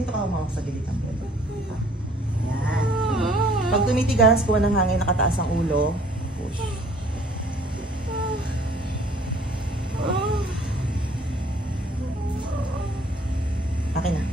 Dito ka humawak sa gilid ng bed. Yan. Pag tumitigas, kuha ng hangin, nakataas ang ulo. Push. Akin na.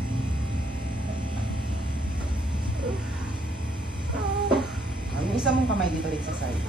Yung isa mong kamay dito rin sa side.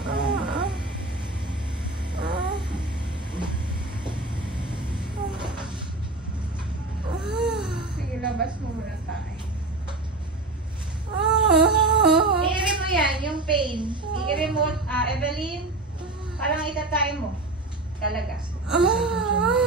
Sige, labas mo muna tayo. I-remote mo yan, yung pain. I-remote, Evelyn. Parang itatay mo. Talaga.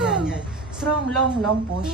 Yan, yan. Strong, long push.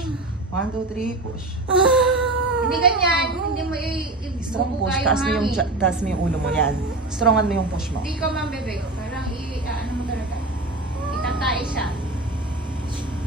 1, 2, 3, push. Hindi ganyan. Hindi mo Strong ibubuka push. yung hangin. Taas mo yung ulo mo. Yan. Strongan mo yung push mo. Hindi ko man bebe. Parang ano mo talaga. Itatay siya.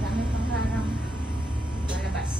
Dami pang harang. Lalabas.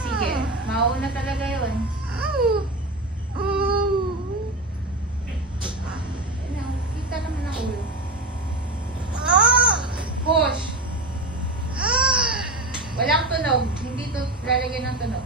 Sige. Mauna talaga yun. Kita naman ang ulo. Push. Walang tunog. Hindi to lalagyan ng tunog.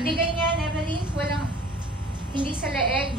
Hindi ganyan, Evelyn. Walang, hindi sa leeg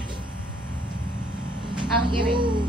ang iring.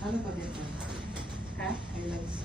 Ano pa dito? Ha? Highlights.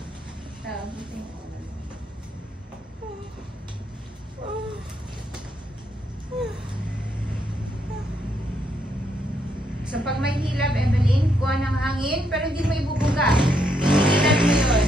So pag may hilab, Evelyn, kuha ng hangin, pero hindi mo ibubuga. Hilab mo yun.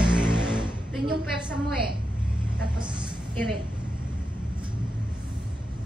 Doon yung pwersa mo eh. Tapos, irin.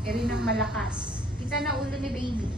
Irin ng malakas. Kita na ulo ni baby.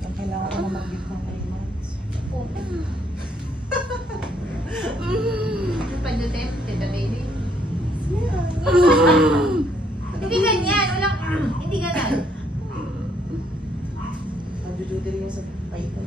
Yung kailangan ko na mag-give ng 3 months. Ano pa dutin? Tita baby? Hindi ganyan. Walang, hindi ganyan. Nagdudutin yung sa paito.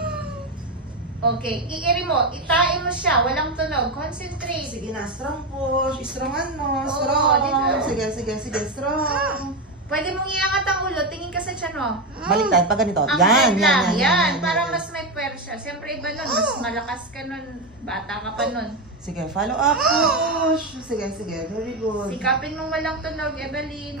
Okay, i-iri mo. Itain mo siya. Walang tunog. Concentrate. Sige na, strong push. Strongan mo. Oo, Strong. dito. Sige, strong. Pwede mong iangat ang ulo. Tingin ka sa tiyan mo. Baliktad, pag ganito. Ang Yan. yan. Para mas may pwersya. Siyempre iba nun. Mas malakas ka nun. Bata ka pa nun. Sige, follow up, push. Sige. Very good. Sikapin mong walang tunog, Evelyn.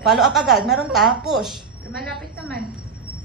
Follow up agad. Meron ta, push. Malapit naman.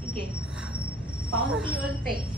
Sige. Paunti-unti.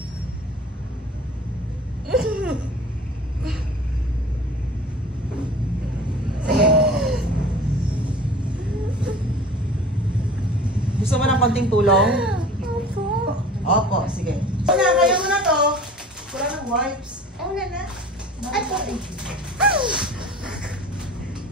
Sige. Gusto mo ng konting tulong? Opo, sige. Kaya mo na to. Wala ng wipes. Wala na. Ay, puti.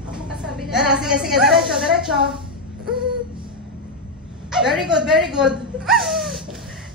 Ako kasabi na. Yan, sige. Diretso. Very good.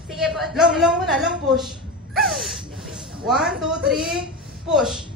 Sige po. Long muna, long push. 1, 2, 3, push.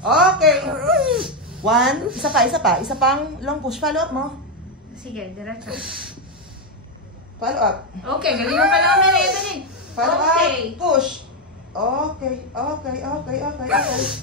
Okay. 1, isa pa. Isa pang long push. Follow up mo. Sige, diretso. Follow up. Okay, galing mo pala kami na Evelyn. Follow Okay. up. Push. Okay.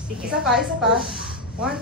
Sige. Isa pa. 1,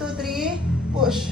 2, 3, push.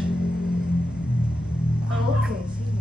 Okay, sige.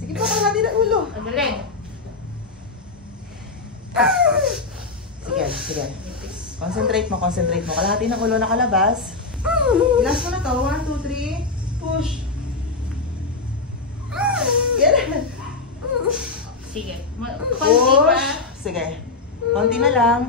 Sige pa, kalahati ng ulo. Ang galing. Sige. Concentrate mo. Kalahati ng ulo nakalabas. Last mo na to. 1, 2, 3, push. Yan. Sige. Konti pa. Sige. Konti na lang.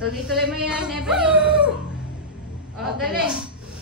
Tuloy-tuloy mo yan, Evelyn. Oh, galing.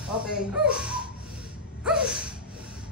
Okay.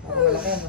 Malaki ano?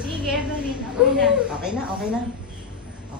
Sige, Evelyn. Okay na. Okay na.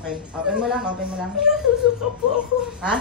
Okay. Open mo lang. Nasusuka po ako. Ha?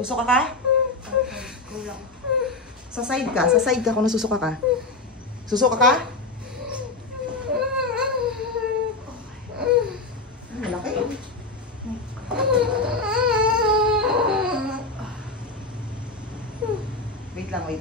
Susuka ka? Kulang. Sa side ka kung nasusuka ka. Susuka ka?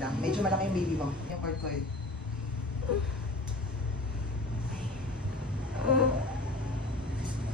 lang. Medyo malaki yung baby mo. Yung cord ko eh.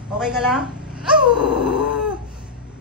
Okay ka lang?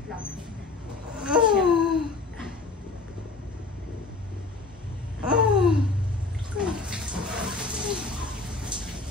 Lang.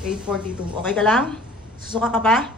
8:42. Okay ka lang? Susuka ka pa?